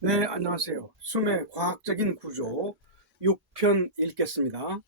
네, 안녕하세요. 숨의 과학적인 구조 6편 읽겠습니다.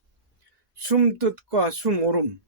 숨뜻과 숨오름.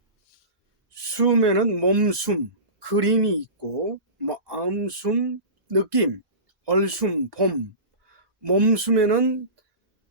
숨에는 몸숨, 그림이 있고 마음숨, 느낌, 얼숨, 봄. 몸숨에는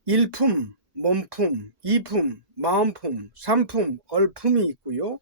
일품, 몸품, 이품, 마음품, 삼품, 얼품이 있고요.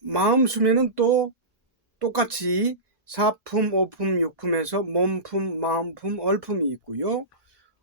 마음숨에는 또 똑같이 사품, 오품, 육품에서 몸품, 마음품, 얼품이 있고요.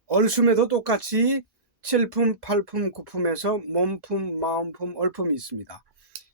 얼숨에도 똑같이 7품, 8품, 9품에서 몸품, 마음품, 얼품이 있습니다.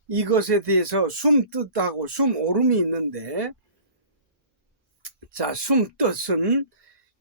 이것에 대해서 숨뜻하고 숨오름이 있는데, 자, 숨뜻은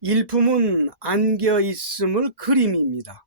일품은 안겨 있음을 그림입니다.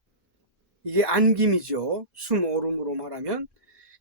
이게 안김이죠. 숨오름으로 말하면.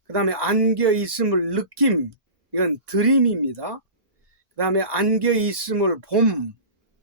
그 다음에 안겨 있음을 느낌, 이건 드림입니다. 그 다음에 안겨 있음을 봄,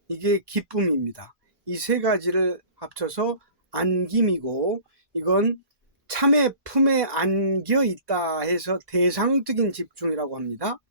이게 기쁨입니다. 이 세 가지를 합쳐서 안김이고, 이건 참의 품에 안겨 있다 해서 대상적인 집중이라고 합니다.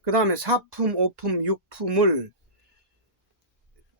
그 다음에 사품, 오품, 육품을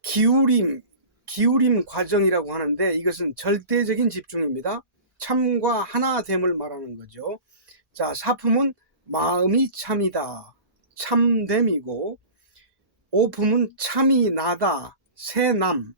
기울임 과정이라고 하는데, 이것은 절대적인 집중입니다. 참과 하나됨을 말하는 거죠. 자, 사품은 마음이 참이다, 참됨이고, 오품은 참이 나다, 새남,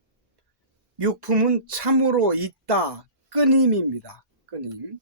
육품은 참으로 있다, 끊임입니다. 끊임.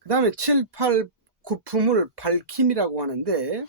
그 다음에 7, 8, 9품을 밝힘이라고 하는데,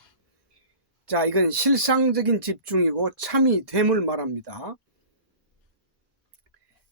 자, 이건 실상적인 집중이고 참이 됨을 말합니다.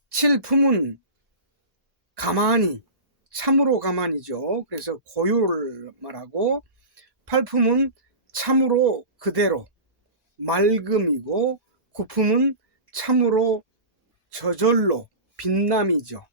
7품은 가만히, 참으로 가만히죠. 그래서 고요를 말하고, 8품은 참으로 그대로, 맑음이고, 9품은 참으로 저절로, 빛남이죠.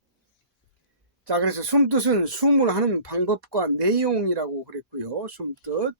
자, 그래서 숨뜻은 숨을 하는 방법과 내용이라고 그랬고요. 숨뜻.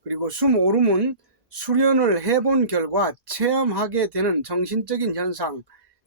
그리고 숨오름은 수련을 해본 결과 체험하게 되는 정신적인 현상,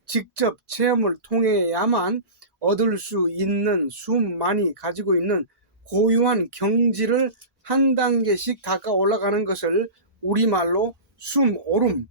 직접 체험을 통해야만 얻을 수 있는 숨만이 가지고 있는 고유한 경지를 한 단계씩 닦아 올라가는 것을 우리말로 숨오름,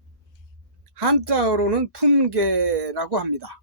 한자어로는 품계라고 합니다.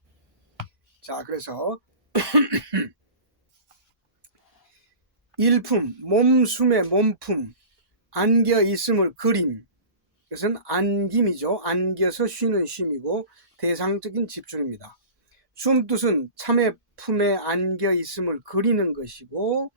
자, 그래서 일품, 몸숨의 몸품, 안겨 있음을 그림. 이것은 안김이죠. 안겨서 쉬는 쉼이고 대상적인 집중입니다. 숨뜻은 참의 품에 안겨 있음을 그리는 것이고,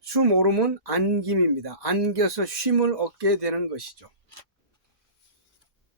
숨오름은 안김입니다. 안겨서 쉼을 얻게 되는 것이죠.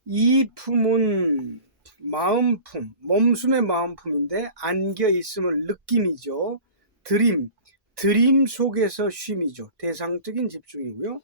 이 품은 마음품, 몸숨의 마음품인데 안겨 있음을 느낌이죠. 드림 속에서 쉼이죠. 대상적인 집중이고요.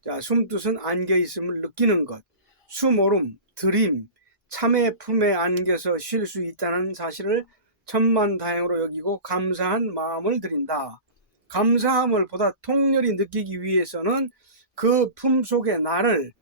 자, 숨뜻은 안겨 있음을 느끼는 것, 숨오름, 드림, 참의 품에 안겨서 쉴 수 있다는 사실을 천만다행으로 여기고 감사한 마음을 드린다. 감사함을 보다 통렬히 느끼기 위해서는 그 품 속에 나를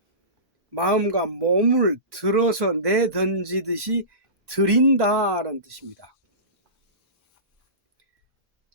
마음과 몸을 들어서 내던지듯이 드린다라는 뜻입니다.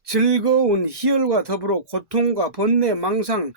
즐거운 희열과 더불어 고통과 번뇌, 망상,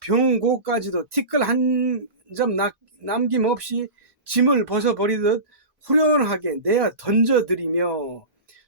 병고까지도 티끌 한 점 남김없이 짐을 벗어버리듯 후련하게 내어 던져드리며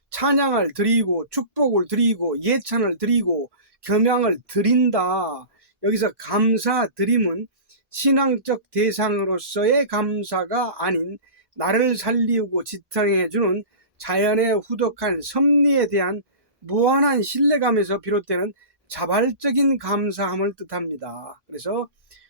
찬양을 드리고 축복을 드리고 예찬을 드리고 겸양을 드린다. 여기서 감사드림은 신앙적 대상으로서의 감사가 아닌 나를 살리우고 지탱해주는 자연의 후덕한 섭리에 대한 무한한 신뢰감에서 비롯되는 자발적인 감사함을 뜻합니다. 그래서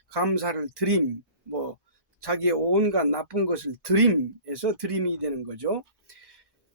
감사를 드림, 자기의 온갖 나쁜 것을 드림에서 드림이 되는 거죠.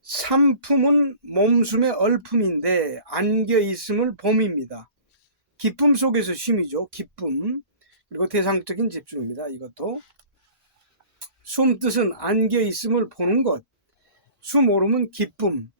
삼품은 몸숨의 얼품인데 안겨 있음을 봄입니다. 기쁨 속에서 쉼이죠. 기쁨. 그리고 대상적인 집중입니다. 이것도. 숨뜻은 안겨 있음을 보는 것. 숨오름은 기쁨.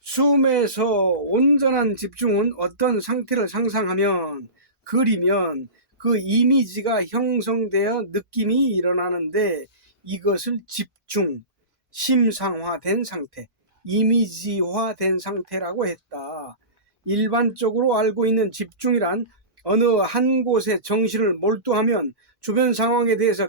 숨에서 온전한 집중은 어떤 상태를 상상하면, 그리면 그 이미지가 형성되어 느낌이 일어나는데, 이것을 집중, 심상화된 상태, 이미지화된 상태라고 했다. 일반적으로 알고 있는 집중이란 어느 한 곳에 정신을 몰두하면 주변 상황에 대해서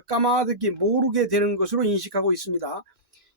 까마득히 모르게 되는 것으로 인식하고 있습니다.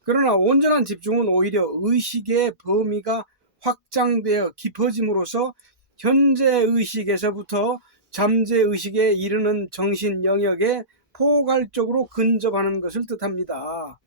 그러나 온전한 집중은 오히려 의식의 범위가 확장되어 깊어짐으로써 현재 의식에서부터 잠재 의식에 이르는 정신 영역에 포괄적으로 근접하는 것을 뜻합니다.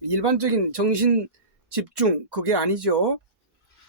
일반적인 정신 집중, 그게 아니죠.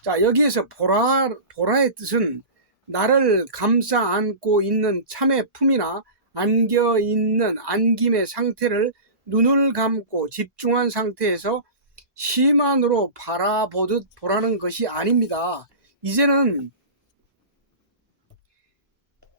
자, 여기에서 보라의 뜻은 나를 감싸 안고 있는 참의 품이나 안겨 있는 안김의 상태를 눈을 감고 집중한 상태에서 시만으로 바라보듯 보라는 것이 아닙니다. 이제는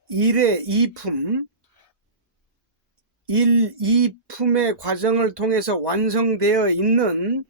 일의 이품, 이품의 과정을 통해서 완성되어 있는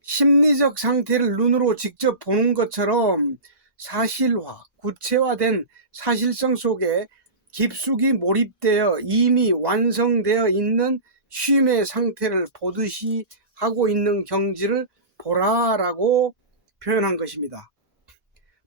심리적 상태를 눈으로 직접 보는 것처럼 사실화, 구체화된 사실성 속에 깊숙이 몰입되어 이미 완성되어 있는 쉼의 상태를 보듯이 하고 있는 경지를 보라라고 표현한 것입니다.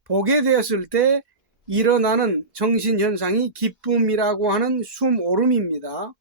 보게 되었을 때 일어나는 정신현상이 기쁨이라고 하는 숨오름입니다.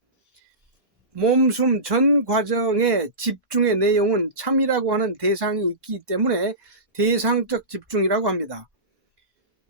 몸숨 전 과정의 집중의 내용은 참이라고 하는 대상이 있기 때문에 대상적 집중이라고 합니다.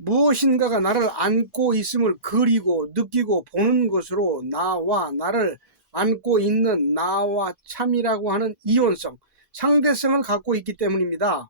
무엇인가가 나를 안고 있음을 그리고 느끼고 보는 것으로 나와 나를 안고 있는 나와 참이라고 하는 이원성, 상대성을 갖고 있기 때문입니다.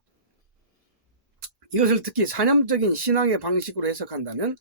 이것을 특히 사념적인 신앙의 방식으로 해석한다면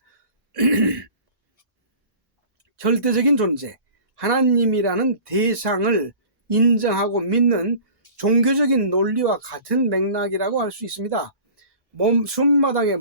절대적인 존재, 하나님이라는 대상을 인정하고 믿는 종교적인 논리와 같은 맥락이라고 할 수 있습니다. 숨마당의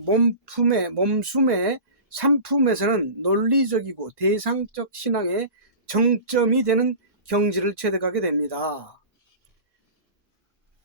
몸숨의 삼품에서는 논리적이고 대상적 신앙의 정점이 되는 경지를 체득하게 됩니다.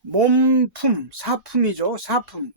몸품, 사품이죠. 사품.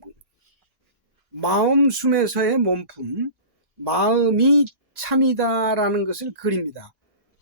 마음숨에서의 몸품, 마음이 참이다라는 것을 그립니다.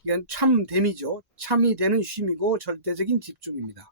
이건 참됨이죠. 참이 되는 쉼이고 절대적인 집중입니다.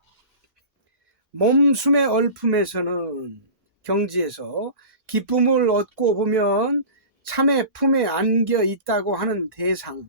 몸숨의 얼품에서는 경지에서 기쁨을 얻고 보면 참의 품에 안겨 있다고 하는 대상,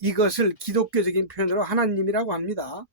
이것을 기독교적인 표현으로 하나님이라고 합니다.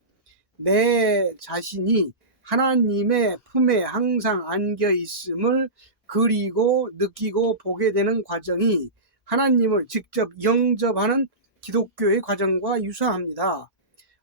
내 자신이 하나님의 품에 항상 안겨 있음을 그리고 느끼고 보게 되는 과정이 하나님을 직접 영접하는 기독교의 과정과 유사합니다.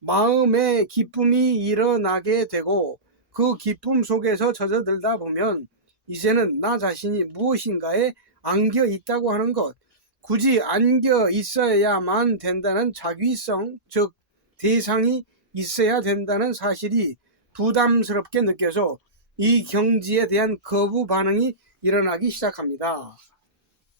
마음에 기쁨이 일어나게 되고 그 기쁨 속에서 젖어들다 보면 이제는 나 자신이 무엇인가에 안겨 있다고 하는 것, 굳이 안겨 있어야만 된다는 자귀성, 즉 대상이 있어야 된다는 사실이 부담스럽게 느껴져 이 경지에 대한 거부 반응이 일어나기 시작합니다.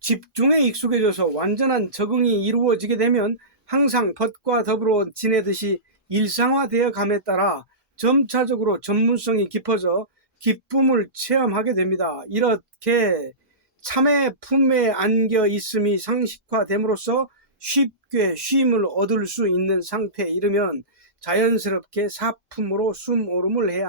집중에 익숙해져서 완전한 적응이 이루어지게 되면 항상 법과 더불어 지내듯이 일상화되어 감에 따라 점차적으로 전문성이 깊어져 기쁨을 체험하게 됩니다. 이렇게 참의 품에 안겨 있음이 상식화됨으로써 쉽게 쉼을 얻을 수 있는 상태에 이르면 자연스럽게 사품으로 숨오름을 해야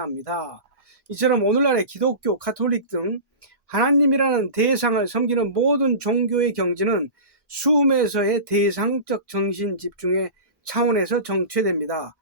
합니다. 이처럼 오늘날의 기독교, 가톨릭 등 하나님이라는 대상을 섬기는 모든 종교의 경지는 숨에서의 대상적 정신 집중의 차원에서 정체됩니다.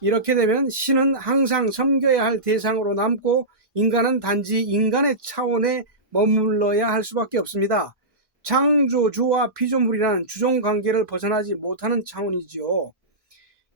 이렇게 되면 신은 항상 섬겨야 할 대상으로 남고 인간은 단지 인간의 차원에 머물러야 할 수밖에 없습니다. 창조주와 피조물이라는 주종 관계를 벗어나지 못하는 차원이지요.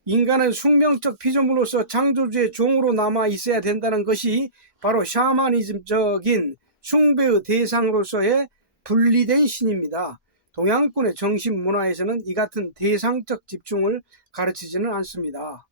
인간은 숙명적 피조물로서 창조주의 종으로 남아 있어야 된다는 것이 바로 샤머니즘적인 숭배의 대상으로서의 분리된 신입니다. 동양권의 정신 문화에서는 이 같은 대상적 집중을 가르치지는 않습니다.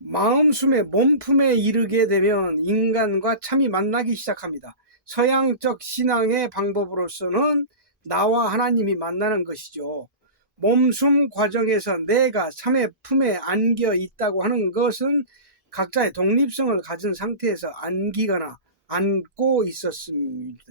마음숨의 몸품에 이르게 되면 인간과 참이 만나기 시작합니다. 서양적 신앙의 방법으로서는 나와 하나님이 만나는 것이죠. 몸숨 과정에서 내가 참의 품에 안겨 있다고 하는 것은 각자의 독립성을 가진 상태에서 안기거나 안고 있었습니다.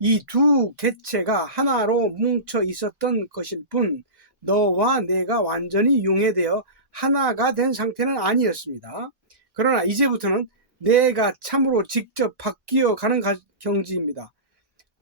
이 두 객체가 하나로 뭉쳐 있었던 것일 뿐 너와 내가 완전히 융해되어 하나가 된 상태는 아니었습니다. 그러나 이제부터는 내가 참으로 직접 바뀌어 가는 경지입니다.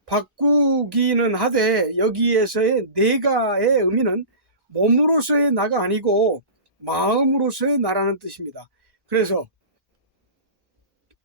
바꾸기는 하되 여기에서의 내가의 의미는 몸으로서의 나가 아니고 마음으로서의 나라는 뜻입니다. 그래서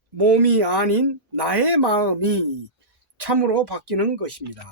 몸이 아닌 나의 마음이 참으로 바뀌는 것입니다.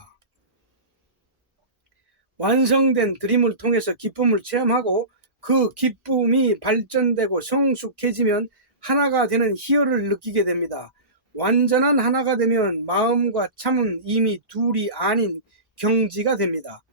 완성된 드림을 통해서 기쁨을 체험하고 그 기쁨이 발전되고 성숙해지면 하나가 되는 희열을 느끼게 됩니다. 완전한 하나가 되면 마음과 참은 이미 둘이 아닌 경지가 됩니다.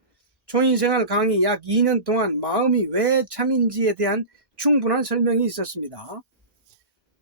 초인생활 강의 약 2년 동안 마음이 왜 참인지에 대한 충분한 설명이 있었습니다.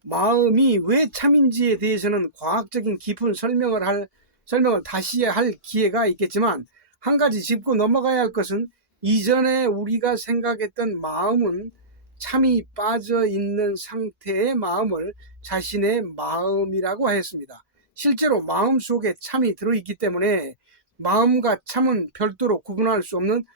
마음이 왜 참인지에 대해서는 과학적인 깊은 설명을 다시 할 기회가 있겠지만, 한 가지 짚고 넘어가야 할 것은 이전에 우리가 생각했던 마음은 참이 빠져 있는 상태의 마음을 자신의 마음이라고 하였습니다. 실제로 마음 속에 참이 들어있기 때문에 마음과 참은 별도로 구분할 수 없는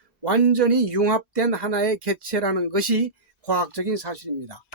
완전히 융합된 하나의 객체라는 것이 과학적인 사실입니다.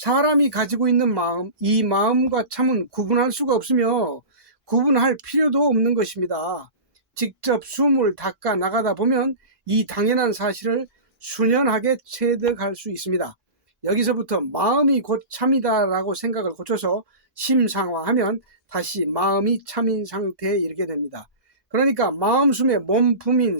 사람이 가지고 있는 마음, 이 마음과 참은 구분할 수가 없으며 구분할 필요도 없는 것입니다. 직접 숨을 닦아 나가다 보면 이 당연한 사실을 수년하게 체득할 수 있습니다. 여기서부터 마음이 곧 참이다라고 생각을 고쳐서 심상화하면 다시 마음이 참인 상태에 이르게 됩니다. 그러니까 마음숨의 몸품인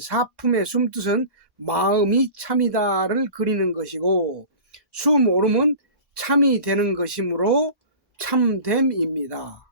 사품의 숨뜻은 마음이 참이다를 그리는 것이고, 숨오름은 참이 되는 것이므로 참됨입니다.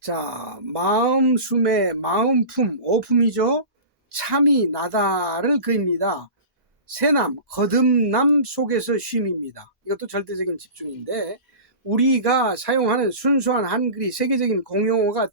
자, 마음숨의 마음품, 오품이죠. 참이 나다를 그립니다. 새남, 거듭남 속에서 쉼입니다. 이것도 절대적인 집중인데, 우리가 사용하는 순수한 한글이 세계적인 공용어가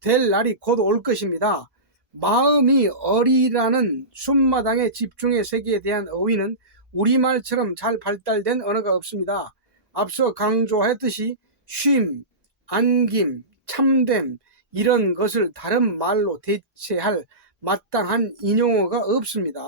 될 날이 곧 올 것입니다. 마음이 어리라는 숨마당의 집중의 세계에 대한 어휘는 우리말처럼 잘 발달된 언어가 없습니다. 앞서 강조했듯이 쉼, 안김, 참됨 이런 것을 다른 말로 대체할 마땅한 인용어가 없습니다.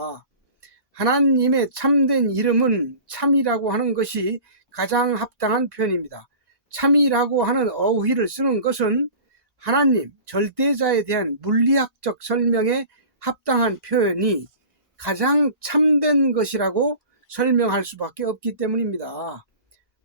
하나님의 참된 이름은 참이라고 하는 것이 가장 합당한 표현입니다. 참이라고 하는 어휘를 쓰는 것은 하나님, 절대자에 대한 물리학적 설명에 합당한 표현이 가장 참된 것이라고 설명할 수밖에 없기 때문입니다.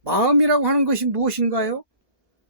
마음이라고 하는 것이 무엇인가요?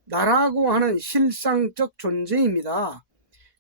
나라고 하는 실상적 존재입니다.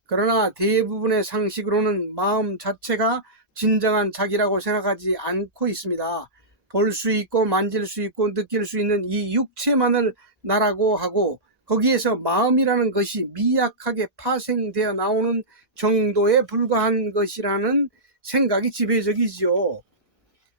그러나 대부분의 상식으로는 마음 자체가 진정한 자기라고 생각하지 않고 있습니다. 볼 수 있고 만질 수 있고 느낄 수 있는 이 육체만을 나라고 하고, 거기에서 마음이라는 것이 미약하게 파생되어 나오는 정도에 불과한 것이라는 생각이 지배적이지요.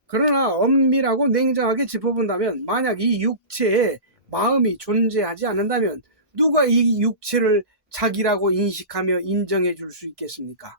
그러나 엄밀하고 냉정하게 짚어본다면, 만약 이 육체에 마음이 존재하지 않는다면 누가 이 육체를 자기라고 인식하며 인정해 줄 수 있겠습니까?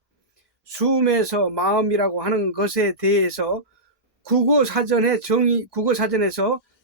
숨에서 마음이라고 하는 것에 대해서 국어사전에서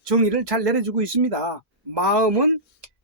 정의를 잘 내려주고 있습니다. 마음은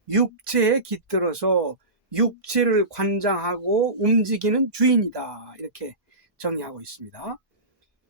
육체에 깃들어서 육체를 관장하고 움직이는 주인이다, 이렇게 정의하고 있습니다.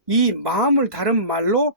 이 마음을 다른 말로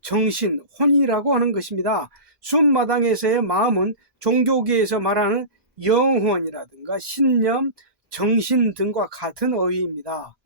정신, 혼이라고 하는 것입니다. 숨마당에서의 마음은 종교계에서 말하는 영혼이라든가 신념, 정신 등과 같은 어휘입니다.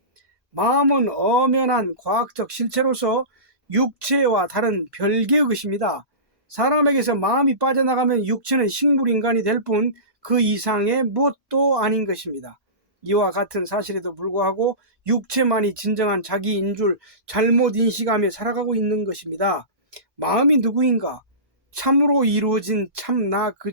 마음은 엄연한 과학적 실체로서 육체와 다른 별개의 것입니다. 사람에게서 마음이 빠져나가면 육체는 식물인간이 될 뿐 그 이상의 무엇도 아닌 것입니다. 이와 같은 사실에도 불구하고 육체만이 진정한 자기인 줄 잘못 인식하며 살아가고 있는 것입니다. 마음이 누구인가? 참으로 이루어진 참나 그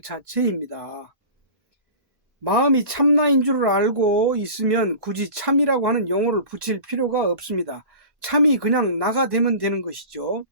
자체입니다. 마음이 참나인 줄 알고 있으면 굳이 참이라고 하는 용어를 붙일 필요가 없습니다. 참이 그냥 나가 되면 되는 것이죠.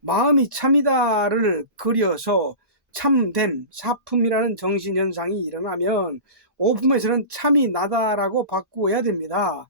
마음이 참이다를 그려서 참됨, 사품이라는 정신현상이 일어나면 오품에서는 참이 나다라고 바꾸어야 됩니다.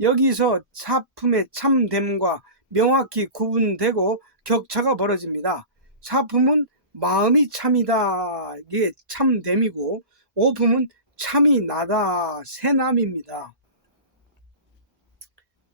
여기서 사품의 참됨과 명확히 구분되고 격차가 벌어집니다. 사품은 마음이 참이다, 이게 참됨이고, 오품은 참이 나다, 새남입니다.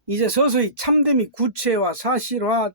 이제 서서히 참됨이 구체화, 사실화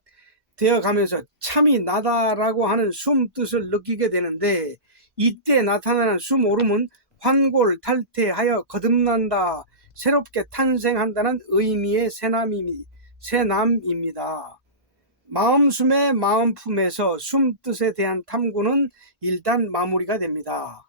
되어 가면서 참이 나다라고 하는 숨뜻을 느끼게 되는데, 이때 나타나는 숨오름은 환골탈태하여 거듭난다, 새롭게 탄생한다는 의미의 새남입니다. 마음숨의 마음품에서 숨뜻에 대한 탐구는 일단 마무리가 됩니다.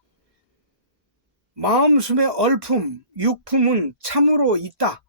마음숨의 얼품, 육품은 참으로 있다,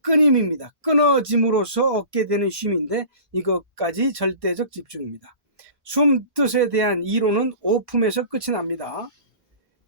끊임입니다. 끊어짐으로써 얻게 되는 쉼인데 이것까지 절대적 집중입니다. 숨뜻에 대한 이론은 오품에서 끝이 납니다.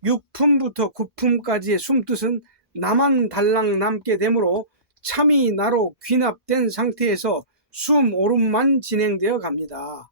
6품부터 9품까지의 숨뜻은 나만 달랑 남게 되므로 참이 나로 귀납된 상태에서 숨오름만 진행되어 갑니다.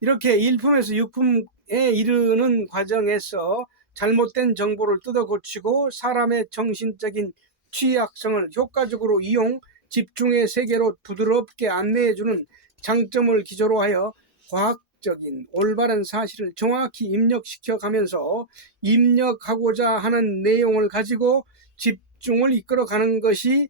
이렇게 1품에서 6품에 이르는 과정에서 잘못된 정보를 뜯어 고치고 사람의 정신적인 취약성을 효과적으로 이용 집중의 세계로 부드럽게 안내해주는 장점을 기조로 하여 과학적인 올바른 사실을 정확히 입력시켜 가면서 입력하고자 하는 내용을 가지고 집중을 이끌어가는 것이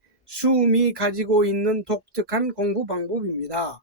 숨이 가지고 있는 독특한 공부 방법입니다.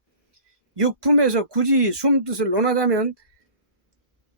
6품에서 굳이 숨뜻을 논하자면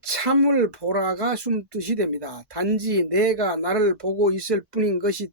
참을 보라가 숨뜻이 됩니다. 단지 내가 나를 보고 있을 뿐인 것이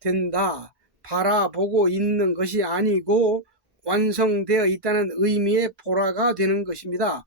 된다, 바라보고 있는 것이 아니고 완성되어 있다는 의미의 보라가 되는 것입니다.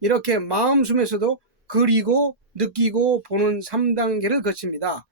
이렇게 마음숨에서도 그리고 느끼고 보는 3단계를 거칩니다.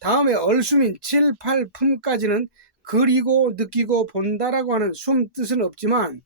다음에 얼숨인 7, 8품까지는 그리고 느끼고 본다라고 하는 숨뜻은 없지만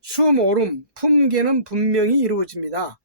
숨오름, 품계는 분명히 이루어집니다.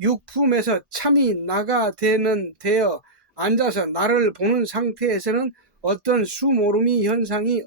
6품에서 참이 나가 되어 앉아서 나를 보는 상태에서는 어떤 숨오름 현상이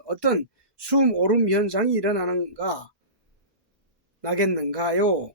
나겠는가요?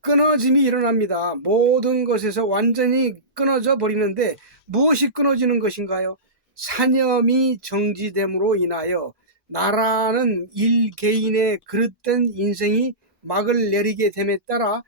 끊어짐이 일어납니다. 모든 것에서 완전히 끊어져 버리는데 무엇이 끊어지는 것인가요? 사념이 정지됨으로 인하여 나라는 일개인의 그릇된 인생이 막을 내리게 됨에 따라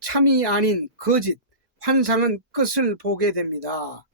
참이 아닌 거짓, 환상은 끝을 보게 됩니다.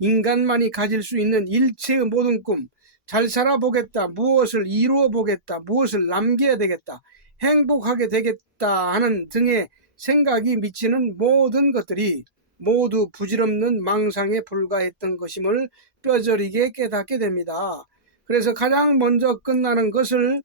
인간만이 가질 수 있는 일체의 모든 꿈, 잘 살아보겠다, 무엇을 이루어 보겠다, 무엇을 남겨야 되겠다, 행복하게 되겠다 하는 등의 생각이 미치는 모든 것들이 모두 부질없는 망상에 불과했던 것임을 뼈저리게 깨닫게 됩니다. 그래서 가장 먼저 끝나는 것은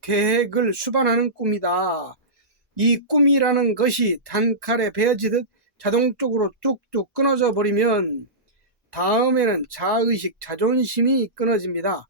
계획을 수반하는 꿈이다. 이 꿈이라는 것이 단칼에 베어지듯 자동적으로 뚝뚝 끊어져 버리면 다음에는 자의식, 자존심이 끊어집니다.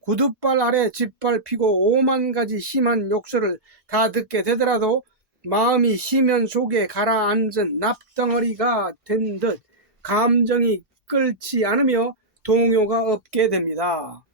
구둣발 아래 짓밟히고 5만 가지 심한 욕설을 다 듣게 되더라도 마음이 시면 속에 가라앉은 납덩어리가 된 듯 감정이 끓지 않으며 동요가 없게 됩니다.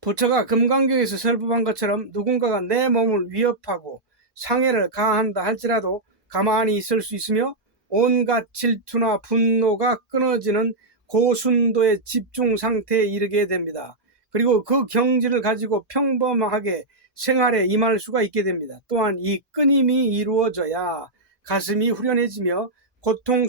부처가 금강경에서 설법한 것처럼 누군가가 내 몸을 위협하고 상해를 가한다 할지라도 가만히 있을 수 있으며 온갖 질투나 분노가 끊어지는 고순도의 집중 상태에 이르게 됩니다. 그리고 그 경지를 가지고 평범하게 생활에 임할 수가 있게 됩니다. 또한 이 끊임이 이루어져야 가슴이 후련해지며 고통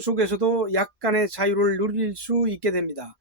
속에서도 약간의 자유를 누릴 수 있게 됩니다.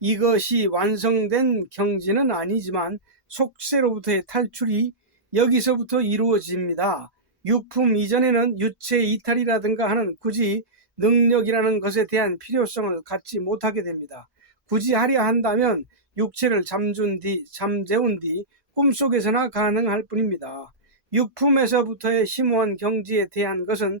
이것이 완성된 경지는 아니지만 속세로부터의 탈출이 여기서부터 이루어집니다. 육품 이전에는 유체 이탈이라든가 하는 굳이 능력이라는 것에 대한 필요성을 갖지 못하게 됩니다. 굳이 하려 한다면 육체를 잠재운 뒤 꿈속에서나 가능할 뿐입니다. 육품에서부터의 심오한 경지에 대한 것은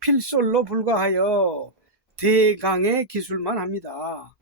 필솔로 불과하여 대강의 기술만 합니다.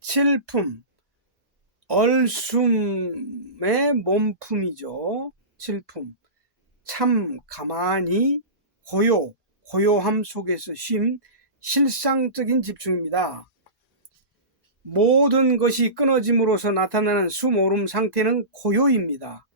7품, 얼숨의 몸품이죠. 7품, 참 가만히 고요함 속에서 쉼, 실상적인 집중입니다. 모든 것이 끊어짐으로써 나타나는 숨오름 상태는 고요입니다.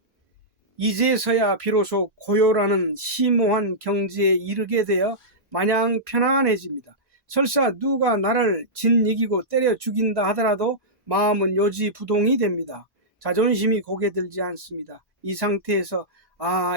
이제서야 비로소 고요라는 심오한 경지에 이르게 되어 마냥 편안해집니다. 설사 누가 나를 짓이기고 때려 죽인다 하더라도 마음은 요지부동이 됩니다. 자존심이 고개 들지 않습니다. 이 상태에서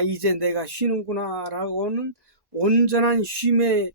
이제 내가 쉬는구나 라고는 온전한 쉼에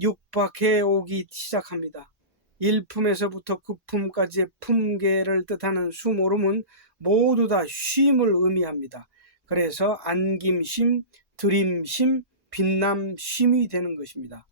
육박해 오기 시작합니다. 1품에서부터 9품까지의 품계를 뜻하는 숨오름은 모두 다 쉼을 의미합니다. 그래서 안김심, 들임심, 빛남 쉼이 되는 것입니다.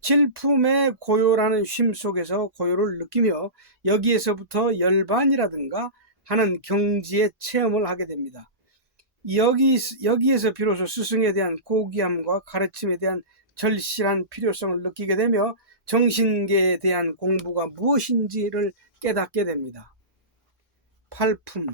질품의 고요라는 쉼 속에서 고요를 느끼며 여기에서부터 열반이라든가 하는 경지의 체험을 하게 됩니다. 여기에서 비로소 스승에 대한 고귀함과 가르침에 대한 절실한 필요성을 느끼게 되며 정신계에 대한 공부가 무엇인지를 깨닫게 됩니다. 팔품,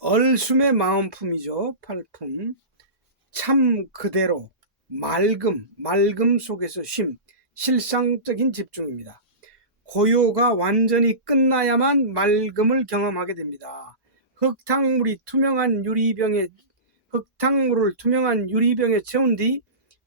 얼숨의 마음품이죠. 팔품, 참 그대로, 맑음 속에서 쉼, 실상적인 집중입니다. 고요가 완전히 끝나야만 맑음을 경험하게 됩니다. 흙탕물을 투명한 유리병에 채운 뒤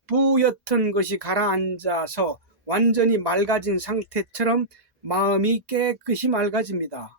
뿌옇던 것이 가라앉아서 완전히 맑아진 상태처럼 마음이 깨끗이 맑아집니다.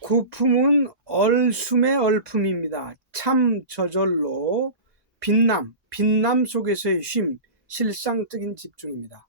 구품은 얼숨의 얼품입니다. 참 저절로 빛남 속에서의 쉼, 실상적인 집중입니다.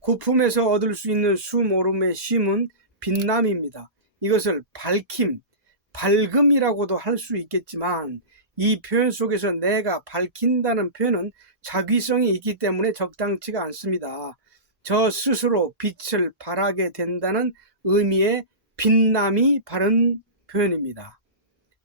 구품에서 얻을 수 있는 수모름의 쉼은 빛남입니다. 이것을 밝음이라고도 할 수 있겠지만 이 표현 속에서 내가 밝힌다는 표현은 자기성이 있기 때문에 적당치가 않습니다. 저 스스로 빛을 발하게 된다는 의미의 빛남이 바른 표현입니다.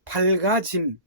밝아짐,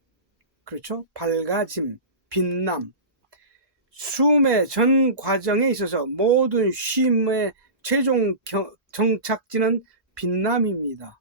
그렇죠? 밝아짐, 빛남. 숨의 전 과정에 있어서 모든 쉼의 최종 정착지는 빛남입니다.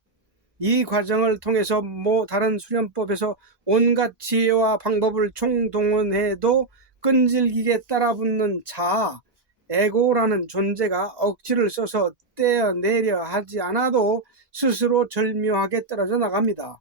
이 과정을 통해서 다른 수련법에서 온갖 지혜와 방법을 총동원해도 끈질기게 따라붙는 자아, 에고라는 존재가 억지를 써서 떼어내려 하지 않아도 스스로 절묘하게 떨어져 나갑니다.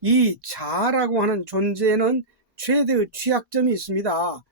이 자아라고 하는 존재에는 최대의 취약점이 있습니다.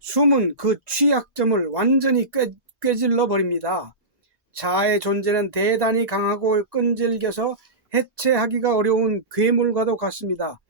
숨은 그 취약점을 완전히 꿰질러 버립니다. 자아의 존재는 대단히 강하고 끈질겨서 해체하기가 어려운 괴물과도 같습니다.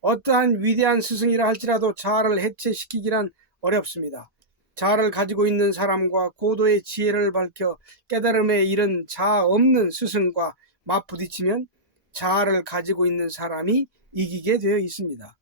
어떠한 위대한 스승이라 할지라도 자아를 해체시키기란 어렵습니다. 자아를 가지고 있는 사람과 고도의 지혜를 밝혀 깨달음에 이른 자아 없는 스승과 맞부딪히면 자아를 가지고 있는 사람이 이기게 되어 있습니다.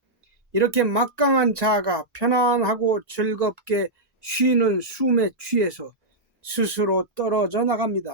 이렇게 막강한 자아가 편안하고 즐겁게 쉬는 숨에 취해서 스스로 떨어져 나갑니다.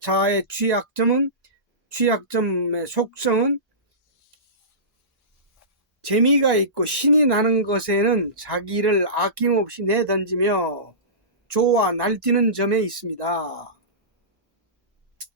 자아의 취약점의 속성은 재미가 있고 신이 나는 것에는 자기를 아낌없이 내던지며 좋아 날뛰는 점에 있습니다.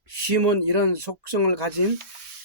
쉼은 이런 속성을 가진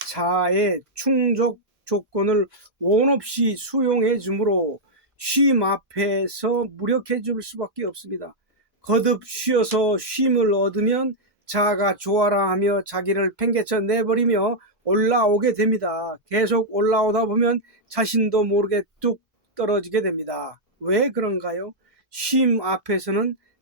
자아의 충족 조건을 원없이 수용해 주므로 쉼 앞에서 무력해 줄 수밖에 없습니다. 거듭 쉬어서 쉼을 얻으면 자아가 좋아라 하며 자기를 팽개쳐 내버리며 올라오게 됩니다. 계속 올라오다 보면 자신도 모르게 뚝 떨어지게 됩니다. 왜 그런가요? 쉼 앞에서는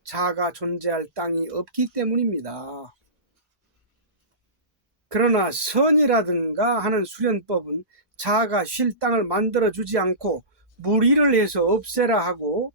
자아가 존재할 땅이 없기 때문입니다. 그러나 선이라든가 하는 수련법은 자아가 쉴 땅을 만들어주지 않고 무리를 해서 없애라 하고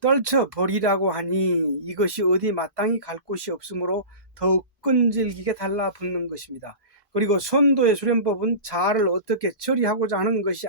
떨쳐버리라고 하니 이것이 어디 마땅히 갈 곳이 없으므로 더욱 끈질기게 달라붙는 것입니다. 그리고 선도의 수련법은 자아를 어떻게 처리하고자 하는 것이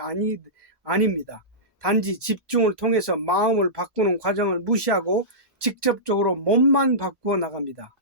아닙니다. 단지 집중을 통해서 마음을 바꾸는 과정을 무시하고 직접적으로 몸만 바꾸어 나갑니다.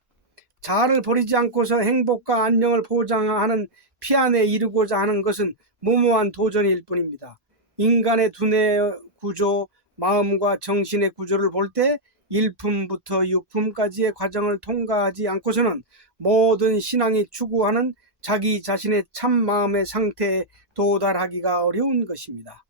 자아를 버리지 않고서 행복과 안녕을 보장하는 피안에 이르고자 하는 것은 무모한 도전일 뿐입니다. 인간의 두뇌 구조, 마음과 정신의 구조를 볼 때 1품부터 6품까지의 과정을 통과하지 않고서는 모든 신앙이 추구하는 자기 자신의 참마음의 상태에 도달하기가 어려운 것입니다.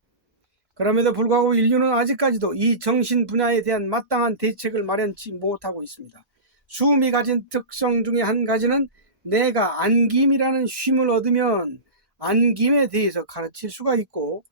그럼에도 불구하고 인류는 아직까지도 이 정신 분야에 대한 마땅한 대책을 마련치 못하고 있습니다. 숨이 가진 특성 중에 한 가지는 내가 안김이라는 쉼을 얻으면 안김에 대해서 가르칠 수가 있고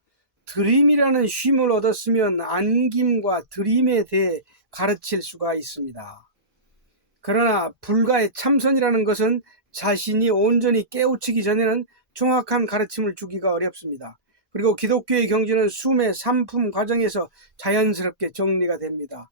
들임이라는 쉼을 얻었으면 안김과 들임에 대해 가르칠 수가 있습니다. 그러나 불가의 참선이라는 것은 자신이 온전히 깨우치기 전에는 정확한 가르침을 주기가 어렵습니다. 그리고 기독교의 경지는 숨의 3품 과정에서 자연스럽게 정리가 됩니다.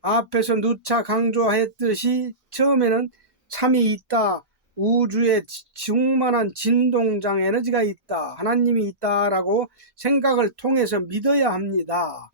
앞에서 누차 강조했듯이 처음에는 참이 있다, 우주에 충만한 진동장 에너지가 있다, 하나님이 있다라고 생각을 통해서 믿어야 합니다.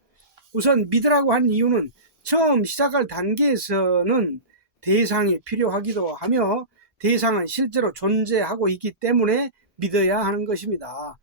우선 믿으라고 한 이유는 처음 시작할 단계에서는 대상이 필요하기도 하며 대상은 실제로 존재하고 있기 때문에 믿어야 하는 것입니다.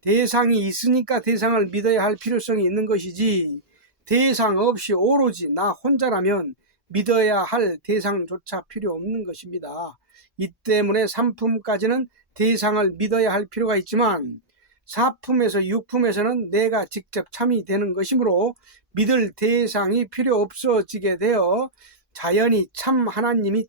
대상이 있으니까 대상을 믿어야 할 필요성이 있는 것이지, 대상 없이 오로지 나 혼자라면 믿어야 할 대상조차 필요 없는 것입니다. 이 때문에 삼품까지는 대상을 믿어야 할 필요가 있지만 사품에서 육품에서는 내가 직접 참이 되는 것이므로 믿을 대상이 필요 없어지게 되어 자연히 참 하나님이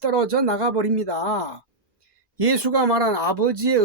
떨어져 나가버립니다. 예수가 말한 아버지의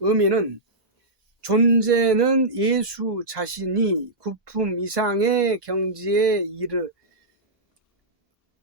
의미는 존재는 예수 자신이 구품 이상의 경지에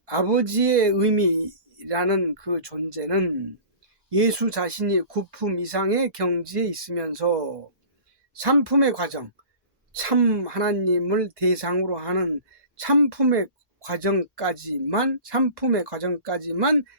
아버지의 의미라는 그 존재는 예수 자신이 구품 이상의 경지에 있으면서 삼품의 과정, 참 하나님을 대상으로 하는 삼품의 과정까지만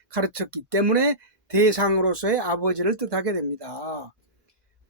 가르쳤기 때문에 대상으로서의 아버지를 뜻하게 됩니다.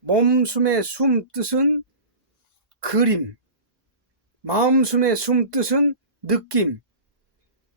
몸숨의 숨 뜻은 그림, 마음숨의 숨 뜻은 느낌,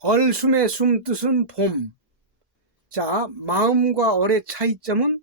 얼숨의 숨 뜻은 봄. 자, 마음과 얼의 차이점은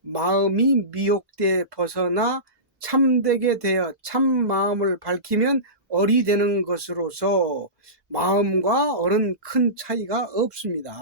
마음이 미혹되어 벗어나 참되게 되어 참 마음을 밝히면 얼이 되는 것으로서 마음과 얼은 큰 차이가 없습니다.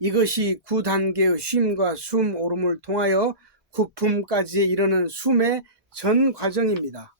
이것이 9단계의 쉼과 숨 오름을 통하여 구품까지 이르는 숨의 전 과정입니다.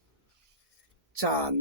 자,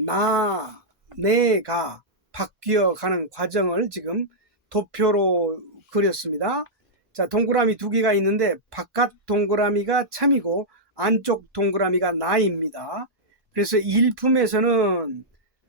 내가 바뀌어 가는 과정을 지금 도표로 그렸습니다. 자, 동그라미 두 개가 있는데 바깥 동그라미가 참이고 안쪽 동그라미가 나입니다. 그래서 일품에서는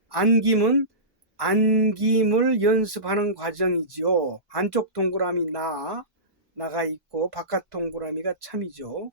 안김을 연습하는 과정이지요. 안쪽 동그라미 나가 있고 바깥 동그라미가 참이죠.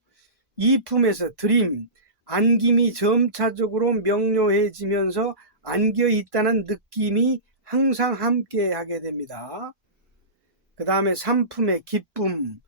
이품에서 드림, 안김이 점차적으로 명료해지면서 안겨 있다는 느낌이 항상 함께 하게 됩니다. 그 다음에 삼품의 기쁨,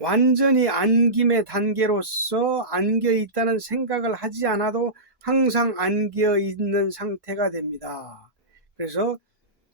완전히 안김의 단계로서 안겨 있다는 생각을 하지 않아도 항상 안겨 있는 상태가 됩니다. 그래서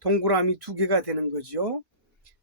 동그라미 두 개가 되는 거죠.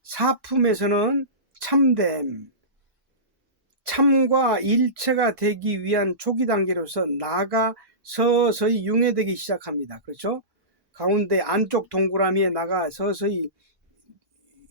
사품에서는 참됨, 참과 일체가 되기 위한 초기 단계로서 나가 서서히 융해되기 시작합니다. 그렇죠? 가운데 안쪽 동그라미에 나가 서서히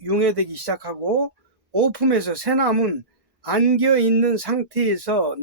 융해되기 시작하고, 오품에서 새남은 안겨 있는 상태에서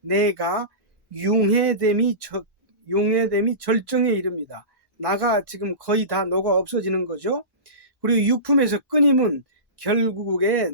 내가 융해됨이 절정에 이릅니다. 나가 지금 거의 다 녹아 없어지는 거죠. 그리고 육품에서 끊임은 결국에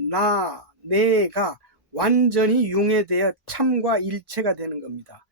내가 완전히 융해되어 참과 일체가 되는 겁니다.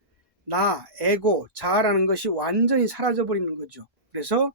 에고, 자아라는 것이 완전히 사라져 버리는 거죠. 그래서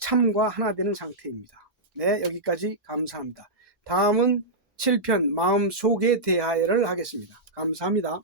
참과 하나 되는 상태입니다. 네, 여기까지 감사합니다. 다음은 7편 마음속에 대하여를 하겠습니다. 감사합니다.